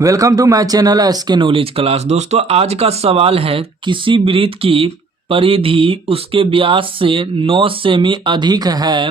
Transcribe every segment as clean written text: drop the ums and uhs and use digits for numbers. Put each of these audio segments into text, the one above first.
Welcome to my channel SK knowledge class. दोस्तों आज का सवाल है, किसी वृत्त की परिधि उसके व्यास से 9 सेमी अधिक है,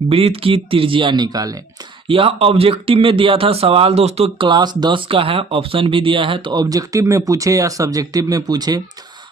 वृत्त की त्रिज्या निकालें। यह ऑब्जेक्टिव में दिया था सवाल दोस्तों, क्लास 10 का है, ऑप्शन भी दिया है। तो ऑब्जेक्टिव में पूछे या सब्जेक्टिव में पूछे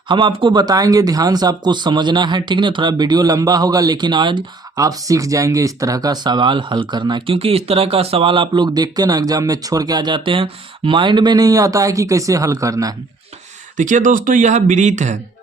हम आपको बताएंगे, ध्यान से आपको समझना है, ठीक ना। थोड़ा वीडियो लंबा होगा लेकिन आज आप सीख जाएंगे इस तरह का सवाल हल करना, क्योंकि इस तरह का सवाल आप लोग देख के ना एग्जाम में छोड़ के आ जाते हैं, माइंड में नहीं आता है कि कैसे हल करना है। देखिए दोस्तों, यह वृत्त है,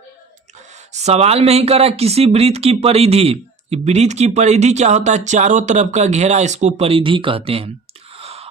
सवाल में ही करा किसी वृत्त की परिधि। वृत्त की परिधि क्या होता है? चारों तरफ का घेरा, इसको परिधि कहते हैं।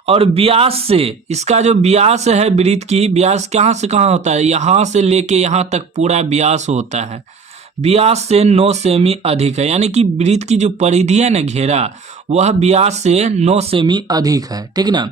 और व्यास से, इसका जो व्यास है वृत्त की, व्यास कहाँ से कहाँ होता है? यहाँ से लेके यहाँ तक पूरा व्यास होता है, व्यास से 9 सेमी अधिक है। यानी कि वृत्त की जो परिधि है ना, घेरा, वह व्यास से 9 सेमी अधिक है, ठीक ना।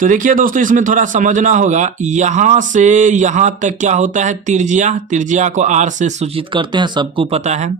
तो देखिए दोस्तों, इसमें थोड़ा समझना होगा। यहाँ से यहाँ तक क्या होता है? त्रिज्या। त्रिज्या को आर से सूचित करते हैं, सबको पता है।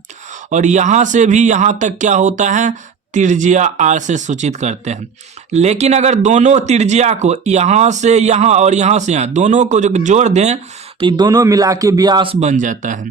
और यहाँ से भी यहाँ तक क्या होता है? त्रिज्या आर से सूचित करते हैं। लेकिन अगर दोनों त्रिज्या को, यहाँ से यहाँ और यहाँ से यहाँ, दोनों को जो जोड़ दें तो ये दोनों मिला के व्यास बन जाता है।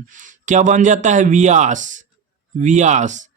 क्या बन जाता है? व्यास। व्यास,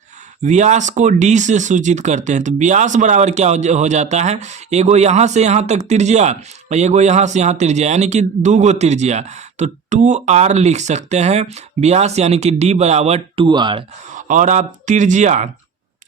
व्यास को डी से सूचित करते हैं। तो व्यास बराबर क्या हो जाता है? एगो यहाँ से यहाँ तक त्रिज्या और एगो यहाँ से यहाँ त्रिज्या, यानी कि 2 त्रिज्या। तो 2r लिख सकते हैं व्यास, यानी कि डी बराबर 2r। और आप त्रिज्या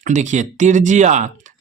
देखिए,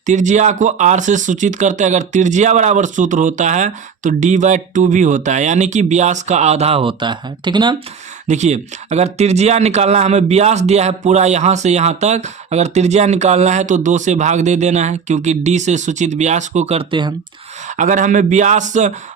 त्रिज्या को आर से सूचित करते हैं। अगर त्रिज्या बराबर सूत्र होता है तो d/2 भी होता है, यानी कि व्यास का आधा होता है, ठीक ना। देखिए, अगर त्रिज्या निकालना है, हमें व्यास दिया है पूरा यहाँ से यहाँ तक, अगर त्रिज्या निकालना है तो 2 से भाग दे देना है, क्योंकि d से सूचित व्यास को करते हैं। अगर हमें व्यास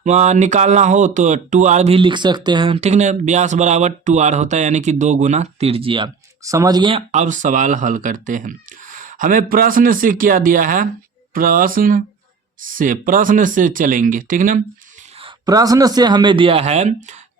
निकालना हो तो 2r भी लिख सकते हैं, ठीक ना। व्यास बराबर 2r होता है, यानी कि 2 गुना त्रिज्या। समझ गए? अब सवाल हल करते हैं। हमें प्रश्न से क्या दिया है? प्रश्न से चलेंगे, ठीक ना। प्रश्न से हमें दिया है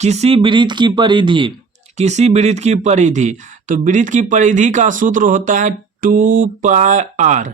किसी वृत्त की परिधि, किसी वृत्त की परिधि। तो वृत्त की परिधि का सूत्र होता है 2πr,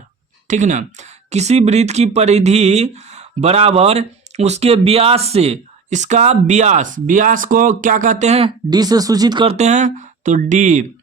ठीक ना। किसी वृत्त की परिधि बराबर उसके व्यास से, इसका व्यास, व्यास को क्या कहते हैं? डी से सूचित करते हैं। तो डी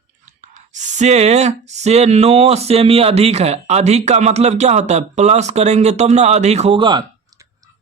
से 9 सेमी अधिक है। अधिक का मतलब क्या होता है? प्लस करेंगे तब ना अधिक होगा,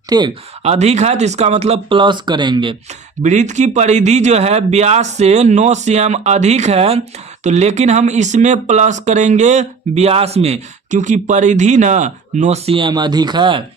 ठीक। अधिक है तो इसका मतलब प्लस करेंगे। वृत्त की परिधि जो है व्यास से 9 सेमी अधिक है, तो लेकिन हम इसमें प्लस करेंगे व्यास में, क्योंकि परिधि ना 9 सेमी अधिक है।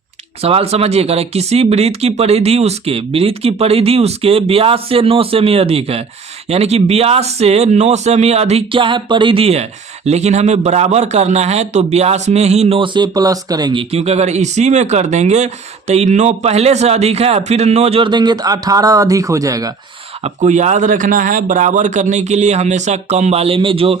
सवाल समझिए, करें किसी वृत्त की परिधि उसके, वृत्त की परिधि उसके व्यास से 9 सेमी अधिक है, यानी कि व्यास से 9 सेमी अधिक क्या है? परिधि है। लेकिन हमें बराबर करना है तो व्यास में ही 9 से प्लस करेंगे, क्योंकि अगर इसी में कर देंगे तो ये 9 पहले से अधिक है, फिर 9 जोड़ देंगे तो 18 अधिक हो जाएगा। आपको याद रखना है, बराबर करने के लिए हमेशा कम वाले में, जो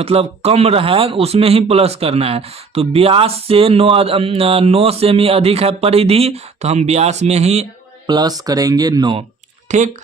मतलब कम रहा है उसमें ही प्लस करना है। तो व्यास से 9 सेमी अधिक है परिधि, तो हम व्यास में ही प्लस करेंगे 9, ठीक।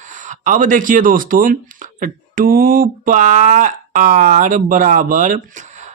अब देखिए दोस्तों, 2πr बराबर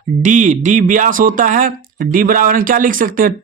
डी व्यास होता है, डी बराबर हम क्या लिख सकते हैं?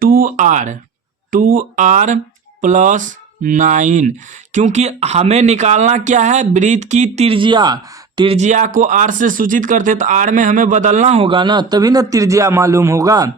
2r प्लस 9, क्योंकि हमें निकालना क्या है? वृत्त की त्रिज्या। त्रिज्या को r से सूचित करते हैं, तो r में हमें बदलना होगा ना, तभी ना त्रिज्या मालूम होगा।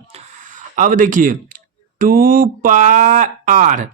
अब देखिए 2πr,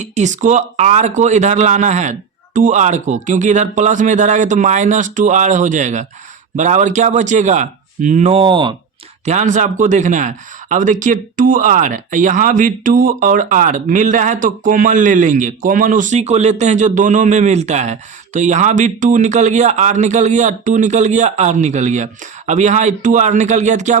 इसको r को इधर लाना है, 2r को, क्योंकि इधर प्लस में इधर आ गया तो -2r हो जाएगा, बराबर क्या बचेगा? 9। ध्यान से आपको देखना है। अब देखिए 2r, यहाँ भी 2 और r मिल रहा है तो कॉमन ले लेंगे। कॉमन उसी को लेते हैं जो दोनों में मिलता है। तो यहाँ भी 2 निकल गया, r निकल गया, 2 निकल गया, r निकल गया। अब यहाँ 2r निकल गया तो क्या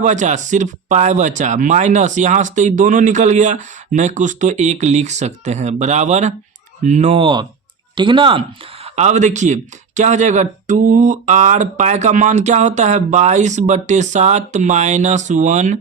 बचा? सिर्फ पाई बचा, माइनस यहाँ से दोनों निकल गया, नहीं कुछ तो 1 लिख सकते हैं, बराबर 9, ठीक ना। अब देखिए क्या हो जाएगा? 2r, पाई का मान क्या होता है? 22/7 -1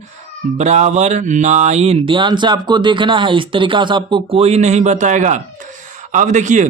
बराबर 9। ध्यान से आपको देखना है, इस तरीका से आपको कोई नहीं बताएगा। अब देखिए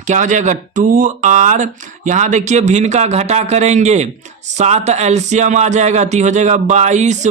क्या हो जाएगा? 2r, यहाँ देखिए भिन्न का घटा करेंगे, 7 एलसीएम आ जाएगा, तो हो जाएगा 22 -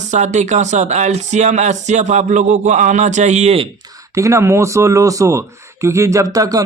7 × 7। एलसीएम एचसीएफ आप लोगों को आना चाहिए, ठीक है ना, मोसो लोसो, क्योंकि जब तक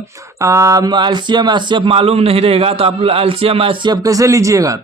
एलसीएम एचसीएफ मालूम नहीं रहेगा तो आप एलसीएम एचसीएफ कैसे लीजिएगा।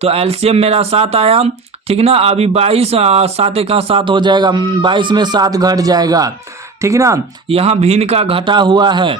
तो एलसीएम मेरा 7 आया, ठीक ना। अभी 22 7 का 7 हो जाएगा, 22 में 7 घट जाएगा, ठीक ना। यहाँ भिन्न का घटा हुआ है,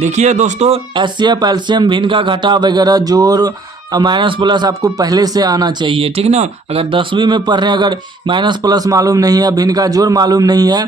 देखिए दोस्तों, एचसीएफ एलसीएम भिन्न का घटा वगैरह जोड़ माइनस प्लस आपको पहले से आना चाहिए, ठीक ना। अगर 10वीं में पढ़ रहे हैं, अगर माइनस प्लस मालूम नहीं है, भिन्न का जोड़ मालूम नहीं है,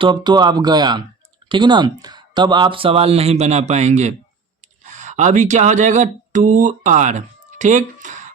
तो अब तो आप गया, ठीक ना, तब आप सवाल नहीं बना पाएंगे। अभी क्या हो जाएगा 2r, ठीक।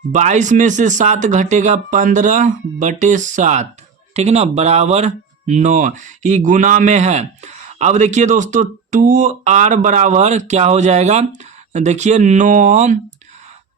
22 में से 7 घटेगा 15/7, ठीक है ना, बराबर 9, ये गुना में है। अब देखिए दोस्तों 2r बराबर क्या हो जाएगा, देखिए 9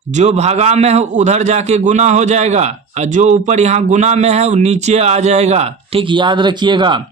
जो भागा में है उधर जाके गुना हो जाएगा, और जो ऊपर यहाँ गुना में है वो नीचे आ जाएगा, ठीक, याद रखिएगा।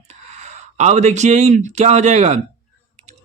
अब देखिए क्या हो जाएगा,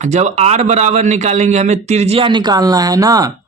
जब r बराबर निकालेंगे, हमें त्रिज्या निकालना है ना,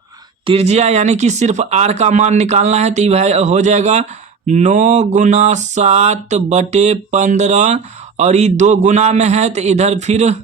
त्रिज्या यानी कि सिर्फ r का मान निकालना है, तो ये हो जाएगा 9 गुना 7/15, और ये 2 गुना में है तो इधर फिर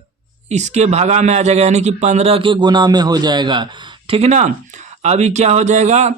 इसके भागा में आ जाएगा, यानी कि 15 के गुना में हो जाएगा, ठीक ना। अभी क्या हो जाएगा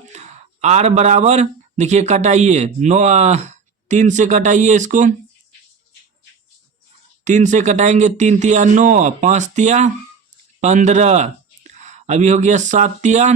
r बराबर, देखिए कटाइए 9 3 से कटाइए इसको, 3 से कटाएंगे, 3 तिया 9, 5 तिया 15, अभी हो गया 7 तिया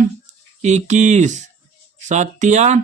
21, 7 तिया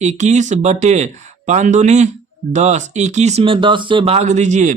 21 बटे 5 दूनी 10, 21 में 10 से भाग दीजिए,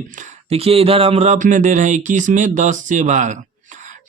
देखिए इधर हम रफ में दे रहे हैं, 21 में 10 से भाग,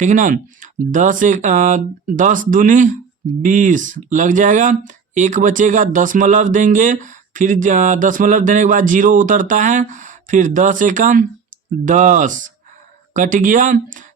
ठीक है ना। 10 दूनी 20 लग जाएगा, 1 बचेगा, दशमलव देंगे, फिर दशमलव देने के बाद 0 उतरता है, फिर 10 एकम 10 कट गया,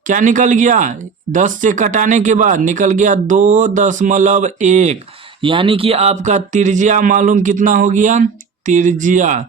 क्या निकल गया, 10 से कटाने के बाद निकल गया 2.1, यानी कि आपका त्रिज्या मालूम कितना हो गया, त्रिज्या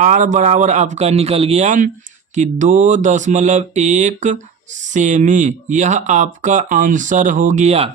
r बराबर आपका निकल गया कि 2.1 सेमी, यह आपका आंसर हो गया,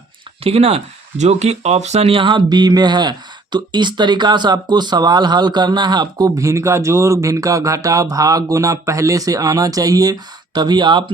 ठीक है ना, जो कि ऑप्शन यहाँ बी में है। तो इस तरीका से आपको सवाल हल करना है, आपको भिन्न का जोड़, भिन्न का घटा, भाग, गुना पहले से आना चाहिए, तभी आप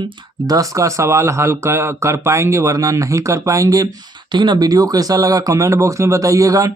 10 का सवाल हल कर पाएंगे, वरना नहीं कर पाएंगे, ठीक है ना। वीडियो कैसा लगा कमेंट बॉक्स में बताइएगा।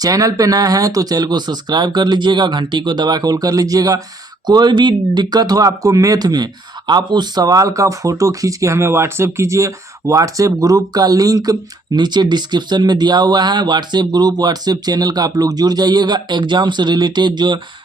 चैनल पे नए हैं तो चैनल को सब्सक्राइब कर लीजिएगा, घंटी को दबा के ऑल कर लीजिएगा। कोई भी दिक्कत हो आपको मैथ में, आप उस सवाल का फोटो खींच के हमें व्हाट्सएप कीजिए। व्हाट्सएप ग्रुप का लिंक नीचे डिस्क्रिप्शन में दिया हुआ है, व्हाट्सएप ग्रुप, व्हाट्सएप चैनल का आप लोग जुड़ जाइएगा। एग्जाम से रिलेटेड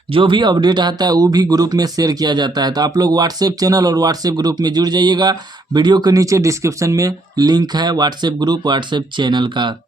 जो भी अपडेट आता है वो भी ग्रुप में शेयर किया जाता है, तो आप लोग व्हाट्सएप चैनल और व्हाट्सएप ग्रुप में जुड़ जाइएगा। वीडियो के नीचे डिस्क्रिप्शन में लिंक है व्हाट्सएप ग्रुप, व्हाट्सएप चैनल का।